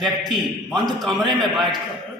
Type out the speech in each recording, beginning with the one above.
व्यक्ति बंद कमरे में बैठकर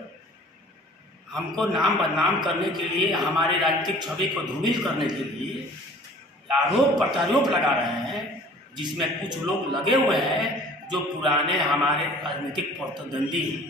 हमको नाम बदनाम करने के लिए, हमारी राजनीतिक छवि को धूमिल करने के लिए आरोप प्रत्यारोप लगा रहे हैं, जिसमें कुछ लोग लगे हुए हैं जो पुराने हमारे राजनीतिक प्रतिद्वंदी हैं।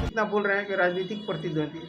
कितना बोल रहे हैं कि राजनीतिक प्रतिद्वंदी।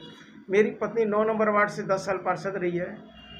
मेरी पत्नी 9 नंबर वार्ड से 10 साल पार्षद रही है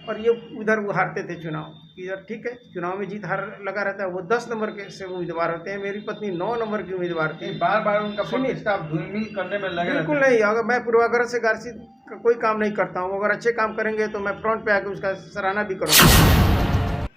और ये उधर वो हारते थे चुनाव। इधर ठीक है, चुनाव में जीत हार लगा रहता है। वो 10 नंबर के से उम्मीदवार होते हैं, मेरी पत्नी 9 नंबर की उम्मीदवार थी। बार बार उनका प्रतिष्ठा धूमिल करने में लगे। बिल्कुल नहीं, अगर मैं पूर्वाग्रह से गारसी का कोई काम नहीं करता हूँ। अगर अच्छे काम करेंगे तो मैं फ्रंट पे आके उसका सराहना भी करूँगा।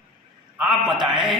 आप बताएं,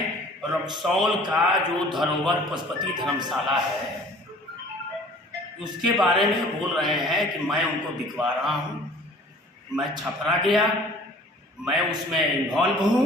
रक्सौल का जो धरोहर पशुपति धर्मशाला है, उसके बारे में बोल रहे हैं कि मैं उनको बिकवा रहा हूँ, मैं छपरा गया, मैं उसमें इन्वॉल्व हूँ।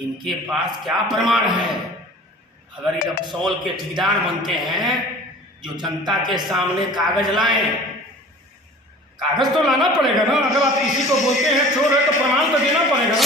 इनके पास क्या प्रमाण है? अगर ये रक्सौल के ठेकेदार बनते हैं, जो जनता के सामने कागज लाएं, कागज तो लाना पड़ेगा ना। अगर आप किसी को बोलते हैं चोर है तो प्रमाण तो देना पड़ेगा ना।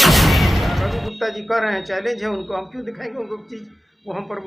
रघु गुप्ता जी कर रहे हैं, चैलेंज है उनको, हम क्यों दिखाएंगे उनको चीज़? वो हम पर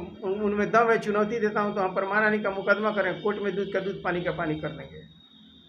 उनमें दम है, चुनौती देता हूँ तो हम पर मानहानि का मुकदमा करें, कोर्ट में दूध का दूध पानी का पानी कर देंगे।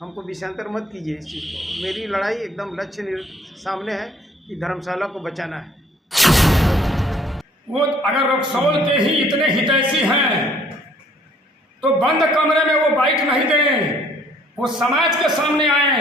हमको विषयांतर मत कीजिए इस चीज़ को। मेरी लड़ाई एकदम लक्ष्य सामने है कि धर्मशाला को बचाना है। वो अगर रक्सौल के ही इतने हितैषी हैं तो बंद कमरे में वो बाइट नहीं दें, वो समाज के सामने आए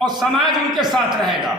और समाज उनके साथ रहेगा।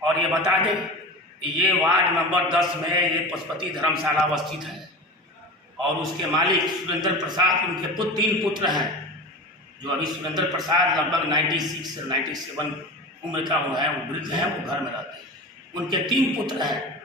और ये बता दें, ये वार्ड नंबर 10 में ये पशुपति धर्मशाला अवस्थित है और उसके मालिक सुरेंद्र प्रसाद, उनके 3 पुत्र हैं। जो अभी सुरेंद्र प्रसाद लगभग 96 से 97 उम्र का वो है, वो वृद्ध हैं, वो घर में रहते हैं। उनके 3 पुत्र हैं,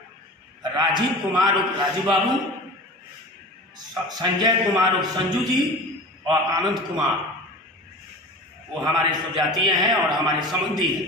राजीव कुमार उर्फ राजू बाबू, संजय कुमार उर्फ संजू जी और आनंद कुमार। वो हमारे स्वजातीय हैं और हमारे संबंधी हैं।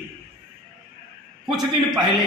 कुछ दिन पहले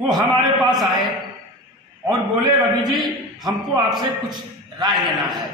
वो हमारे पास आए और बोले, रवि जी हमको आपसे कुछ राय लेना है।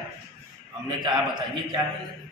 हमने कहा बताइए क्या है।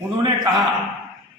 उन्होंने कहा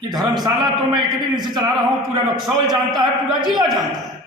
कि धर्मशाला तो मैं इतने दिन से चला रहा हूँ, पूरा रक्सौल जानता है, पूरा जिला जानता है।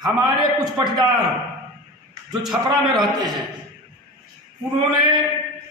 हमारे कुछ पटीदार जो छपरा में रहते हैं, उन्होंने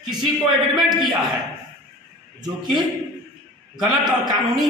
किसी को एग्रीमेंट किया है जो कि गलत और कानूनी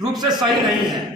रूप से सही नहीं है।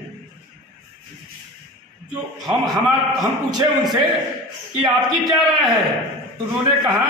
जो हम पूछे उनसे कि आपकी क्या राय है, तो उन्होंने कहा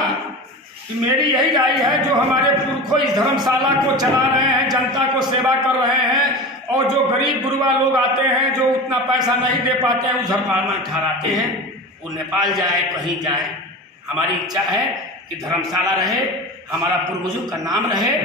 कि मेरी यही राय है, जो हमारे पुरखों इस धर्मशाला को चला रहे हैं, जनता को सेवा कर रहे हैं, और जो गरीब गुरुआ लोग आते हैं जो उतना पैसा नहीं दे पाते हैं, उधर पालना ठहराते हैं, वो नेपाल जाए, कहीं जाए। हमारी इच्छा है कि धर्मशाला रहे, हमारा पूर्वजों का नाम रहे।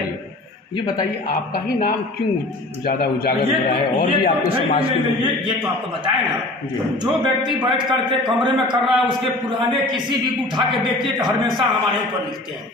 ये बताइए आपका ही नाम क्यों ज़्यादा उजागर हो रहा है और भी आपके समाज के? ये तो आपको बताए ना, जो व्यक्ति बैठ करके कमरे में कर रहा है, उसके पुराने किसी भी उठा के देखिए कि हमेशा हमारे ऊपर लिखते हैं।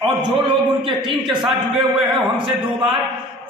और जो लोग उनके टीम के साथ जुड़े हुए हैं, हमसे 2 बार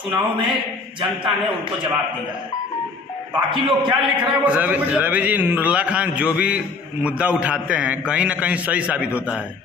चुनाव में जनता ने उनको जवाब दिया है। बाकी लोग क्या लिख रहे हैं वो रवि जी, नुरुल्लाह खान जो भी मुद्दा उठाते हैं कहीं ना कहीं सही साबित होता है।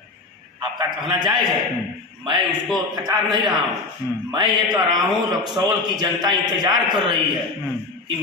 आपका कहना जायज़ है, मैं उसको नकार नहीं रहा हूँ। मैं ये कह रहा हूँ, रक्सौल की जनता इंतजार कर रही है कि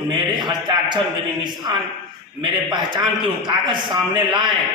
मेरे हस्ताक्षर, मेरे निशान, मेरे पहचान के वो कागज सामने लाएं,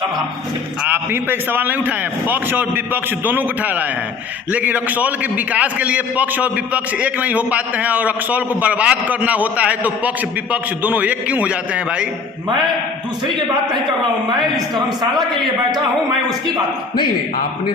तब आप ही पे एक सवाल नहीं उठाए हैं, पक्ष और विपक्ष दोनों को उठा रहे हैं, लेकिन रक्सौल के विकास के लिए पक्ष और विपक्ष एक नहीं हो पाते हैं और रक्सौल को बर्बाद करना होता है तो पक्ष विपक्ष दोनों एक क्यों हो जाते हैं भाई? मैं दूसरी की बात नहीं कर रहा हूँ, मैं इस धर्मशाला के लिए बैठा हूँ, मैं उसकी बात नहीं, आपने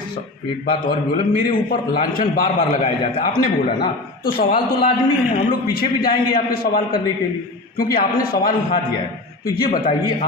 एक बात और बोला, मेरे ऊपर लांछन बार बार लगाए जाते हैं। आपने बोला ना, तो सवाल तो लाजमी है, हम लोग पीछे भी जाएंगे आपके सवाल करने के लिए, क्योंकि आपने सवाल उठा दिया है। तो ये बताइए,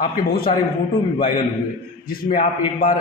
आपके बहुत सारे फोटो भी वायरल हुए, जिसमें आप एक बार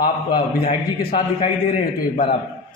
आप विधायक जी के साथ दिखाई दे रहे हैं, तो एक बार आप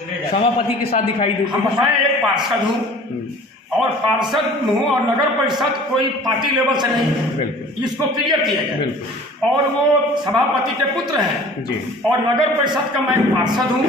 सभापति के साथ दिखाई देते हैं। मैं एक पार्षद हूँ और पार्षद हूँ और नगर परिषद कोई पार्टी लेवल से नहीं है, इसको क्लियर किया जाए। और वो सभापति के पुत्र हैं जी, और नगर परिषद का मैं पार्षद हूँ।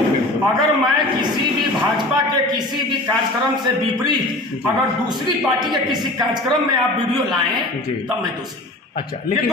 अगर मैं किसी भी भाजपा के किसी भी कार्यक्रम से विपरीत अगर दूसरी पार्टी के किसी कार्यक्रम में आप वीडियो लाएं, तब मैं दोषी। अच्छा, लेकिन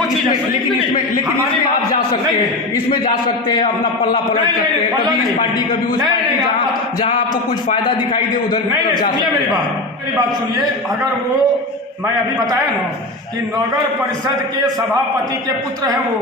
इसमें आप जा सकते हैं, इसमें जा सकते हैं, अपना पल्ला पलट सकते हैं, कभी इस पार्टी कभी उस पार्टी, जहां आपको कुछ फायदा दिखाई दे उधर जा सकते हैं। मेरी बात सुनिए, अगर वो मैं अभी बताया ना कि नगर परिषद के सभापति के पुत्र हैं वो।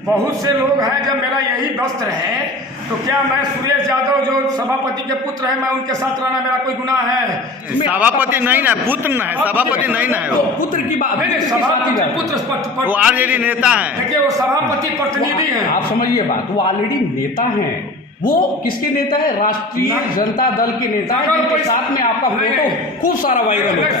बहुत से लोग हैं, जब मेरा यही वस्त्र है तो क्या मैं सुरेश यादव जो सभापति के पुत्र है, मैं उनके साथ रहना मेरा कोई गुनाह है? सभापति नहीं ना, पुत्र ना है, सभापति नहीं ना है वो। पुत्र की बात नहीं, सभापति पुत्र वो ऑलरेडी नेता है। देखिए वो सभापति प्रतिनिधि हैं। आप समझिए बात, वो ऑलरेडी नेता हैं। वो किसके नेता है? राष्ट्रीय जनता दल के नेता है, जिनके साथ में आपका फोटो खूब सारा वायरल होता है।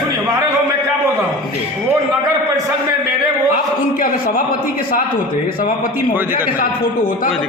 सुनिए, वायरल हो, मैं क्या बोल रहा हूँ, वो नगर परिषद में मेरे वो आप उनके अगर सभापति के साथ होते, सभापति महोदय के साथ फोटो होता तो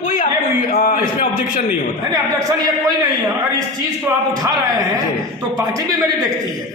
कोई आपको इसमें ऑब्जेक्शन नहीं होता। नहीं, ऑब्जेक्शन ये कोई नहीं है। अगर इस चीज को आप उठा रहे हैं तो पार्टी भी मेरी देखती है।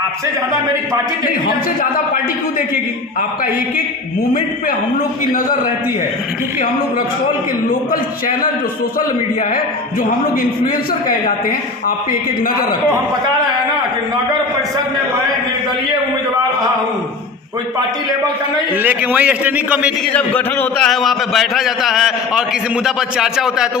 आपसे ज्यादा मेरी पार्टी देखती है। हमसे ज्यादा पार्टी क्यों देखेगी? आपका एक एक मूवमेंट पे हम लोग की नजर रहती है, क्योंकि हम लोग रक्सौल के लोकल चैनल जो सोशल मीडिया है, जो हम लोग इन्फ्लुएंसर कहे जाते हैं, आप पे एक एक नजर रखते हैं। हम बता रहे हैं ना कि नगर परिषद में मैं निर्दलीय उम्मीदवार रहा हूँ, कोई पार्टी लेवल का नहीं। लेकिन वही स्टैंडिंग कमेटी की जब गठन होता है, वहाँ पे बैठा जाता है और किसी मुद्दा पर चर्चा होता है, तो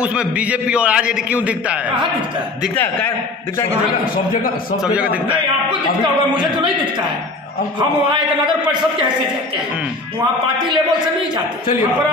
उसमें बीजेपी और आरजेडी क्यों दिखता है? कहाँ दिखता है? दिखता है क्या? दिखता है सब जगह दिखता है। आपको दिखता होगा, मुझे तो नहीं दिखता है। हम वहाँ एक नगर परिषद के हैसियत जाते हैं, वहाँ पार्टी लेवल से नहीं जाते। चलिए, छपरा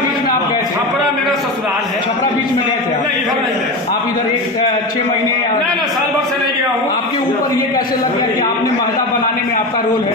बीच में आप गए थे। छपरा मेरा ससुराल है। छपरा बीच में गए थे आप? नहीं, इधर नहीं गए। आप इधर 6 महीने ना साल भर से नहीं गया हूँ। आपके ऊपर ये कैसे लग गया कि आपने महदा बनाने में आपका रोल है?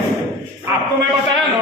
आपको मैं बताया ना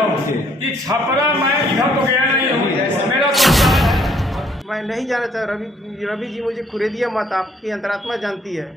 कि छपरा मैं इधर तो गया नहीं हूँ, मेरा ससुराल है। मैं नहीं जाना चाह रवि जी मुझे खुरेदिया मत, आपकी अंतरात्मा जानती है।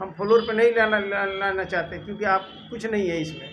हम फ्लोर पे नहीं लाना चाहते, क्योंकि आप कुछ नहीं है इसमें।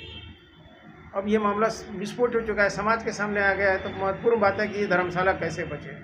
अब ये मामला विस्फोट हो चुका है, समाज के सामने आ गया है, तो महत्वपूर्ण बात है कि ये धर्मशाला कैसे बचे।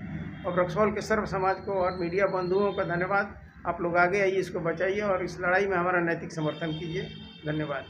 और रक्सौल के सर्व समाज को और मीडिया बंधुओं का धन्यवाद। आप लोग आगे आइए, इसको बचाइए और इस लड़ाई में हमारा नैतिक समर्थन कीजिए। धन्यवाद।